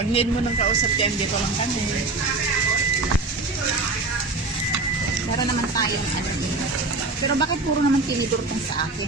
Pag need mo ng kausap yan, dito lang kami. Meron naman tayong ano dito. Pero bakit puro naman tinidor tong sa akin?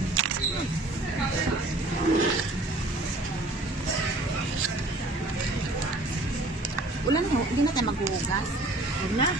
Ulan mo, hindi na tayo maghuhugas. Huwag na.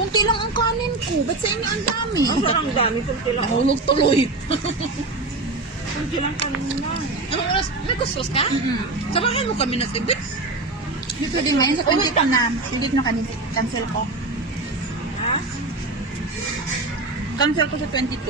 Kunti lang ang kanin ko. Ba't sa inyo ang dami? Ang sarang dami, kunti lang. Nahulog tuloy. Kunti lang kanina. Anong oras? May kustos ka? Samahan mo kami na tibit. Dito din ngayon sa 22 na. Hindi na cancel ko. Ha? Cancel ko sa 22.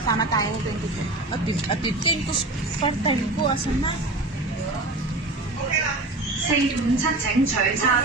Sama tayo sa 22. At 15 ko part-time ko. Asan na? 457請取餐。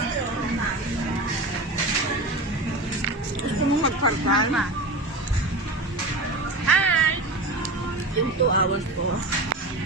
Gusto mo mag-partal? Hi! Yung 2 hours ko.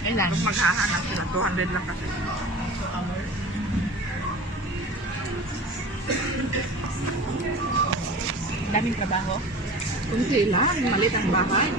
Ilan? Kung maghahanap sila, 200 lang kasi. Daming trabaho. Kunti lang, malit ang bahay.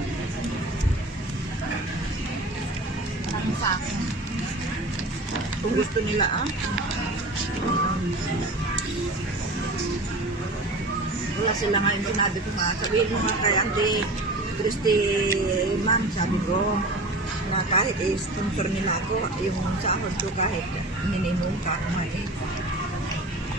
Maraming sa akin. Kung gusto nila, wala sila ngayon sinabi ko nga, sabihin mo nga kay Auntie Christy, ma'am, sabi ko, na kahit i-sponsor nila ako, yung sahod ko kahit minimum ka ako nga eh.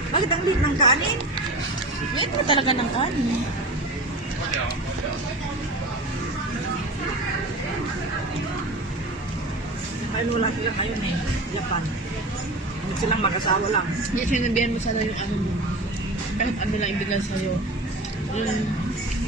Bakit ang liit ng kanin? Wait mo talaga ng kanin. Ayun, wala sila ngayon eh, Japan. Hindi silang mag-asawa lang. Hindi sinabihan mo sana yung ano mo. Kahit ano lang ibigay sa'yo.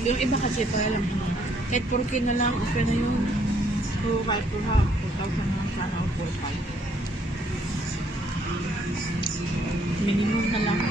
Yung iba kasi pa lang. Kahit 4K na lang, okay na yun. So, kahit po ha, 4,000 lang sana o 4,500. Minimum na lang.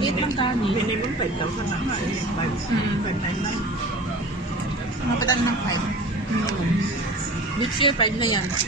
Liit lang kanin. Minimum 5,000 na nga eh, 599. Mapadal ng 5. Next year, 5 na yan. 5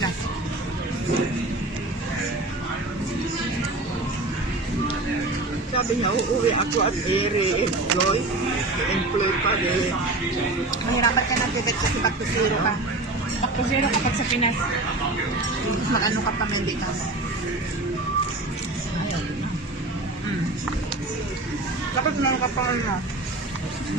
plus. Sabi niya, uuwi ako at i-re-enjoy. I-employ pa rin. Mahirapan ka na pivot kasi back to zero ka. Back to zero kapag sa Pinas. Mag-ano ka pa, hindi ka. Ayaw na. Dapat meron ka pa ano.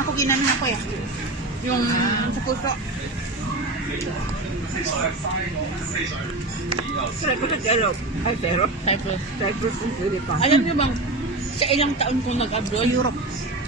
Ako ginano ako eh. Yung Sa puso. Pero ko nag-elop. Ay, pero, Cyprus. Cyprus kung pwede pa. Alam niyo bang, sa ilang taon kong nag-abroad, Europe.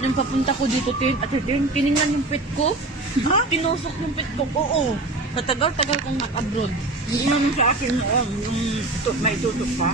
nung papunta ko dito, tiningnan yung pet ko. Ha? Tinusok yung pet ko. Oo. Sa tagal-tagal kong nag-abroad. Hindi naman sa akin noon, yung may tutok pa.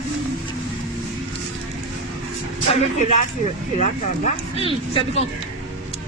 Sabi sila kada. Sabi ko,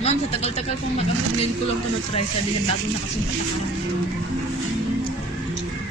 ma'am, sa tagal-tagal kong nag-abroad, ngayon ko lang ito na-try. Sabi niya, bago nakasumpat ako.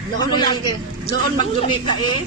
Noon lagi. Noon magdumi ka eh.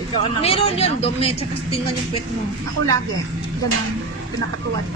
Ikaw ang Meron yun, dumi, tsaka tingnan yung pet mo. Ako lagi. Ganun. Pinakatuwad.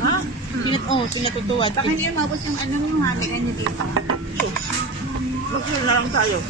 Ha? Pinatutuwad. Baka hindi umabot yung ano yung halian niya dito. Mag-share na lang tayo.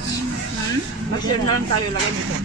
Mag-share na lang tayo. Lagay nito.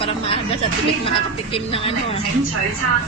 Parang maaga sa tibig makakatikim ng ano. 請取餐。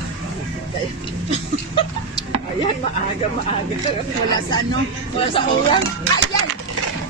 Ayan, maaga. Wala sa ano. Wala sa oras. Ayan!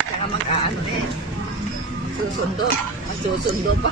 Kaya mag-aano eh. Magsusundo pa.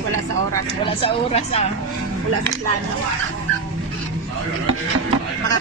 Wala sa oras. Wala sa oras Wala sa plano.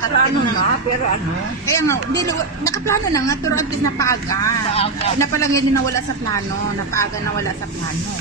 Plano na, pero ano? Kaya nga, hindi, nakaplano na nga, pero at least napaaga. Napaaga. Na palang yun yung nawala sa plano. Napaaga na wala sa plano.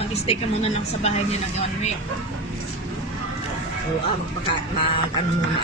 Mag-stay ka muna lang sa bahay niya ng 1 week. Oo, ano muna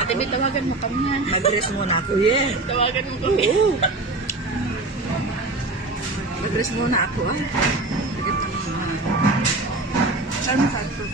Ate, ako. may tawagan mo kami na. Mag-rest muna ako, yeah. Tawagan mo kami. Oo. Mag-rest muna ako, ah. Saan mo sa ito?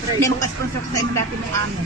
Hindi makasponsor sa inyo dati ng amo.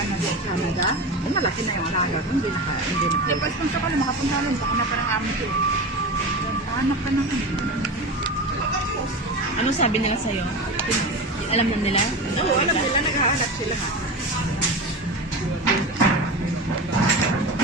Ano ba? Canada? Ay, malaki na yung alaga ko. Hindi na. Hindi makasponsor ka na makapunta lang. Baka na parang amo ko. Hanap ka na. Tapos, Ano sabi nila sa'yo? Alam na nila? oo, alam nila, naghahanap sila nga.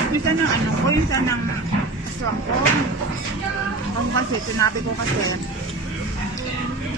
Minsan ng ano ko, minsan ng aswang ko. Ako kasi, sinabi ko kasi,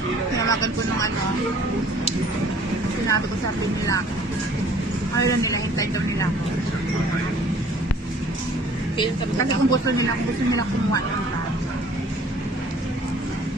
tinawagan ko nung ano, sinabi ko sa atin nila, ayaw nila, hintayin daw nila ako. Feel ka Kasi kung gusto nila kumuha ng iba.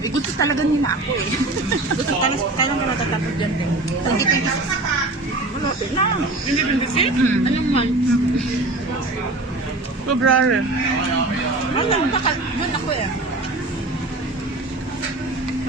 Eh, gusto talaga nila ako eh. Gusto kailan ka natatapos dyan? Hindi ko yung Malapit na. Hindi 26? Mm. Anong month? February. Doon ako eh.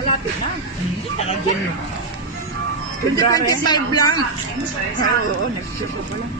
Malapit na. Hindi ka dyan. 2025 lang. Oo, next year pa lang.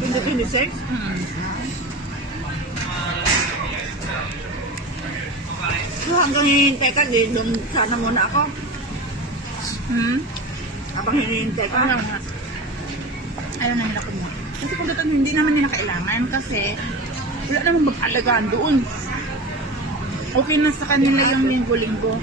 2026? So hanggang hinihintay ka, doon sana muna ako. Habang hinihintay ka. Ayaw na nila kumuha. Kasi kung dito hindi naman nila kailangan kasi wala namang mag-alagaan doon. Okay na sa kanila yung linggo-linggo.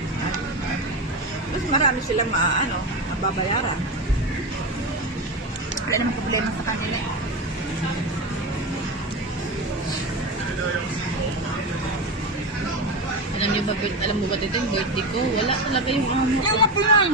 Mas marami silang mababayaran. Wala namang problema sa kanila. Alam mo ba Tito, yung birthday ko? Wala talaga yung amo ko. Wala po yan.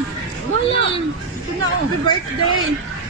Wala. Ito na, happy birthday.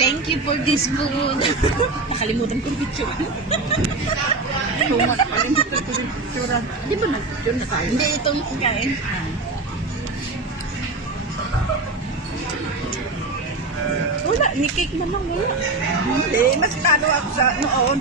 Thank you for this food. Nakalimutan ko yung picture. Tungat pa rin sa picture. Di ba nag-picture na tayo? Hindi, itong kain. Wala, ni cake naman wala. Hindi, mas lalo ako sa noon.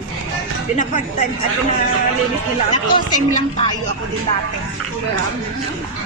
Pinapag-time at pinalinis nila ako. Ako, same lang tayo. Ako din dati.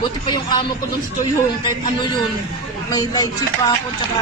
Buti pa yung amo ko dun sa Toyong, kahit ano yun. May lychee pa ako, tsaka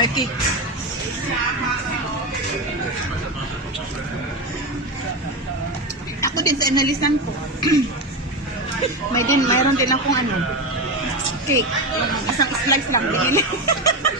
may cake. Ako din sa inalisan ko. Mayroon din akong cake. Isang slice lang. Binili.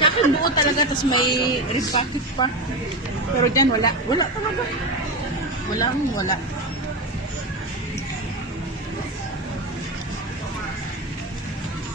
Sa akin buo talaga, tapos may repacket pa. Pero dyan wala. Wala talaga. Wala.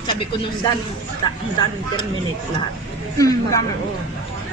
Sabi ko nung Ang daming terminate lahat. Marami. Oo.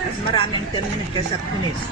Mas maraming terminate kaysa finish.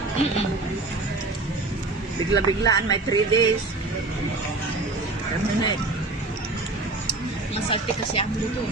Bigla-biglaan, may 3 days. Terminate. masarte kasi ako dito.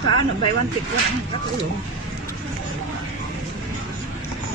Sa buy one take one ang katulong.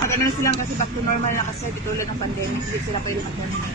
Pag ano silang kasi back to normal na kasi bitulad ng pandemic, hindi sila pwede mag-normal.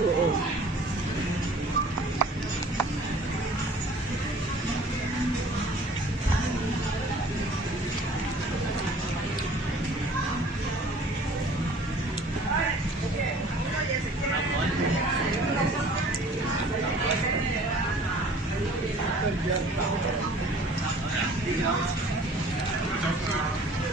Oo.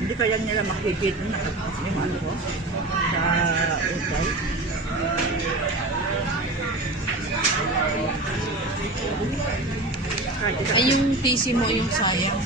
Hindi kaya nila makikita na yung ano ko sa hotel. Ay, yung PC mo yung sayang.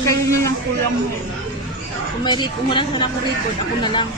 Kayo nyo lang kulang mo. Kung wala sana ako record, ako na lang.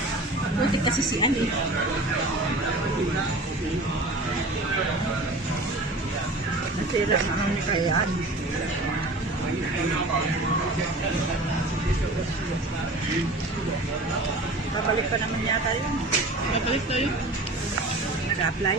Pwede kasi si Annie. Nasira ang ano ni Kayan. Babalik pa naman yata yun. Babalik tayo. Nag-apply.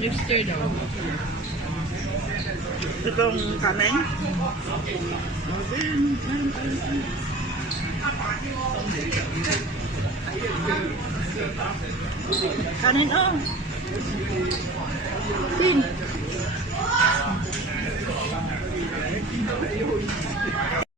Next year daw. Itong kamen. Kanin oh. Tin.